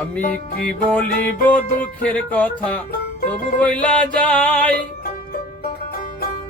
আমি কি বলিব দুঃখের কথা তবু বইলা যাই,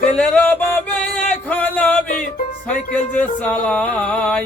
তেলের অভাবে এখন আমি সাইকেল যে চালাই।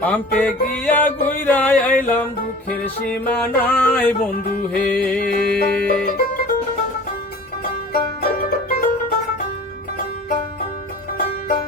পাম্পে গিয়া ঘুরাই আইলাম, দুঃখের সীমা নাই বন্ধু হে।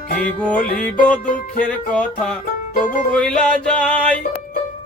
কি বলিব দুঃখের কথা তবু বইলা যাই,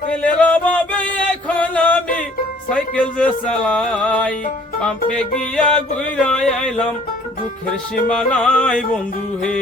তেলের অভাবে এখন আমি সাইকেল যে চালাই। পাম্পে গিয়া ঘুরাই আইলাম, দুঃখের সীমা নাই বন্ধু হে।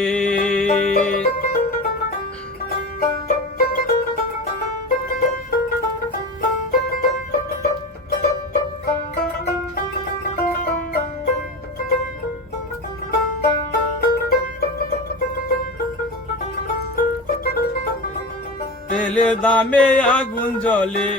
তেলের দামে আগুন জ্বলে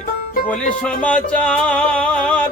বলি সমাচার,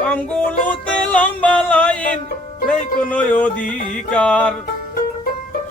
পাম্পগুলোতে লম্বা লাইন নেই কোনো অধিকার।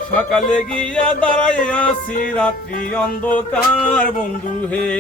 সকালে গিয়া দাঁড়াই আছি, রাত্রি অন্ধকার বন্ধু হে।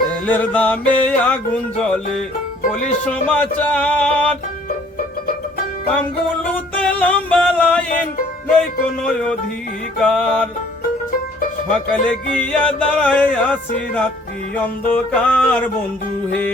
তেলের দামে আগুন জ্বলে বলি সমাচার, পাম্পগুলোতে লম্বা লাইন নেই কোনো অধিকার। সকালে গিয়া দাঁড়ায় আছি, রাত্রি অন্ধকার বন্ধু হে।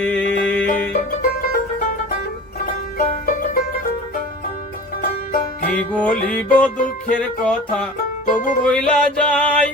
কি বলিব দুঃখের কথা তবু বইলা যাই,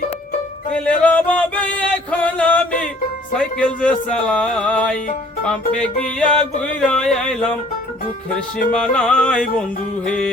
তেলের অভাবে এখন আমি সাইকেল যে চালাই। পাম্পে গিয়া ঘুরাই আইলাম, দুঃখের সীমা নাই বন্ধু হে।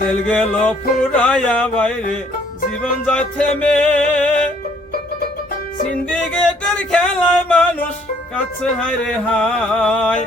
তেল গেল ফুরাইয়া বাইরে, জীবন যায় থেমে। সিন্ডিকেটের খেলায় মানুষ কাছে হায় রে হায়।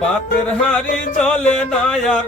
বাতের হাড়ি জ্বলে না আর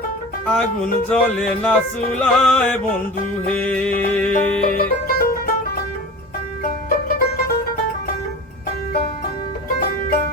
আগুন জ্বলে না চুলায় বন্ধু হে।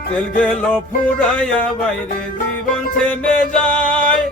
তেল গেল ফুরাইয়া বাইরে, জীবন থেমে যায়।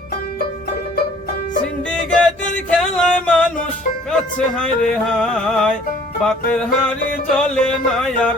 সিন্ডিকেটের খেলায় মানুষ কাছে হায় রে হায়। বাতের হাড়ি জ্বলে না আর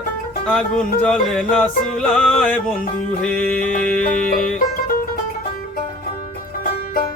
আগুন জ্বলে না চুলায় বন্ধু হে।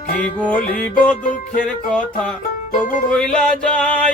কি বলিব দুঃখের কথা তবু বইলা যাই,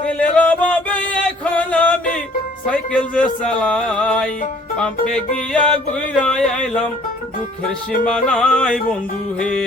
তেলের অভাবে এখন আমি সাইকেল যে চালাই। পাম্পে গিয়া ঘুরাই আইলাম, দুঃখের সীমা নাই বন্ধু হে।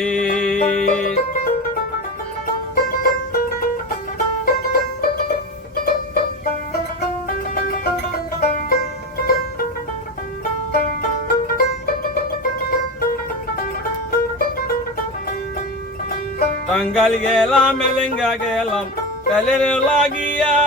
টাঙ্গাইল গেলাম, এলেঙ্গা গেলাম তেলের লাগিয়া।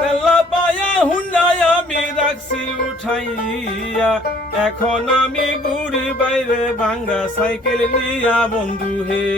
তেল পায়া হুন্ডাই আমি রাখছি উঠাইয়া, এখন আমি ঘুরি বাইরে ভাঙ্গা সাইকেল নিয়া বন্ধু হে।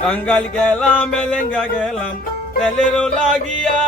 টাঙ্গাইল গেলাম, এলেঙ্গা গেলাম তেলের লাগিয়া।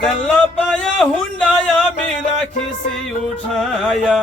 তেল পায়া হুন্ডাই আমি রাখিছি উঠাইয়া,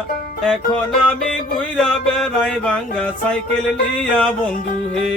এখন আমি ঘুরা বেড়াই ভাঙ্গা সাইকেল নিয়া বন্ধু হে।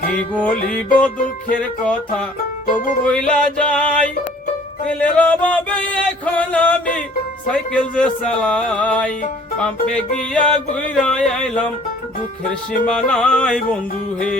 কি বলিব দুঃখের কথা তবু বইলা যাই, তেলের অভাবে এখন আমি সাইকেল যে চালাই। পাম্পে গিয়া ঘুরাই আইলাম, দুঃখের সীমা নাই বন্ধু হে।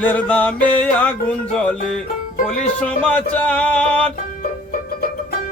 তেলের দামে আগুন জ্বলে বলি সমাচার,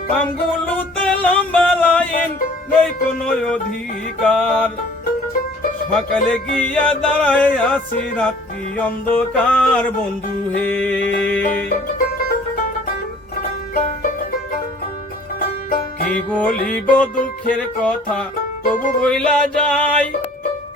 পাম্পগুলোতে লম্বা লাইন, নেই কোনো অধিকার। সকালে গিয়া দাঁড়ায় আছি, রাত্রি অন্ধকার বন্ধু হে। কি বলিব দুঃখের কথা তবু বইলা যাই,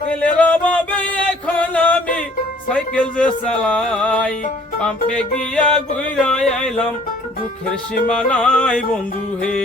তেলের অভাবে এখন আমি সাইকেল যে চালাই। পাম্পে গিয়া ঘুইরা আইলাম, দুঃখের সীমা নাই বন্ধু হে।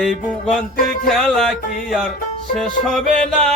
এই ভোগান্তি খেলা কি আর শেষ হবে না,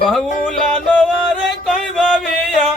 বাহুলা নোয়ারে কই ভাবিয়া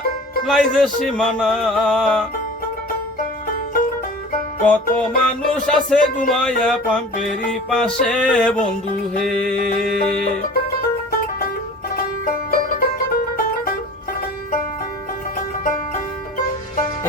নাই যে সীমানা। কত মানুষ আছে ঘুমাইয়া পাম্পেরই পাশে বন্ধু হে।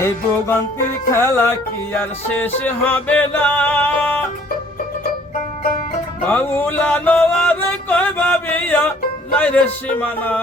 এই ভোগান্তির খেলা কি আর শেষ হবে না, বাউলা নোয়ারে কই ভাবিয়া নাই রে সীমানা।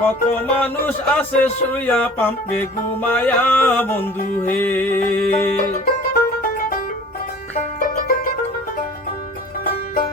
কত মানুষ আছে শুইয়া পাম্পে ঘুমায়া বন্ধু হে।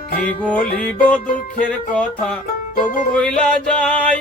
কি বলিব দুঃখের কথা তবু বইলা যাই,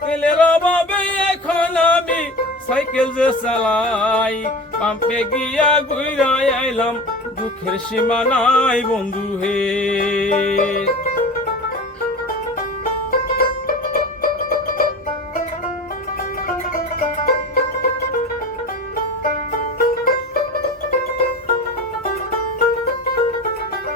তেলের অভাবে এখন আমি সাইকেল যে চালাই। পাম্পে গিয়া ঘুইরা আইলাম, দুঃখের সীমা নাই বন্ধু হে।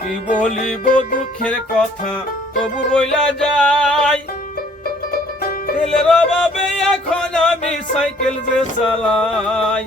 কি বলিব দুঃখের কথা তবু বইলা যাই, তেলের অভাবে এখন আমি সাইকেল যে চালাই।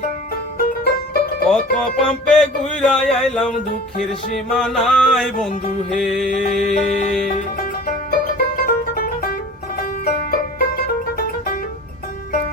কত পাম্পে ঘুইরা আইলাম, দুঃখের সীমা নাই বন্ধু হে।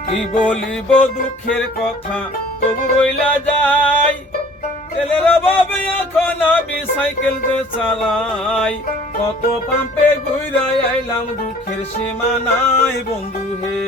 কি বলিব দুঃখের কথা তবু বইলা যাই, তেলের অভাবে এখন আমি সাইকেল যে চালাই। কত পাম্পে ঘুইরা আইলাম, দুঃখের সীমা নাই বন্ধু হে।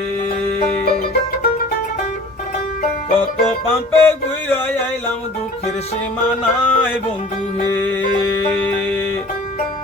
কত পাম্পে ঘুইরা আইলাম, দুঃখের সীমা নাই বন্ধু হে।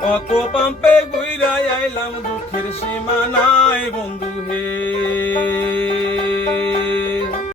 কত পাম্পে ঘুইরা আইলাম, দুঃখের সীমা নাই বন্ধু হে।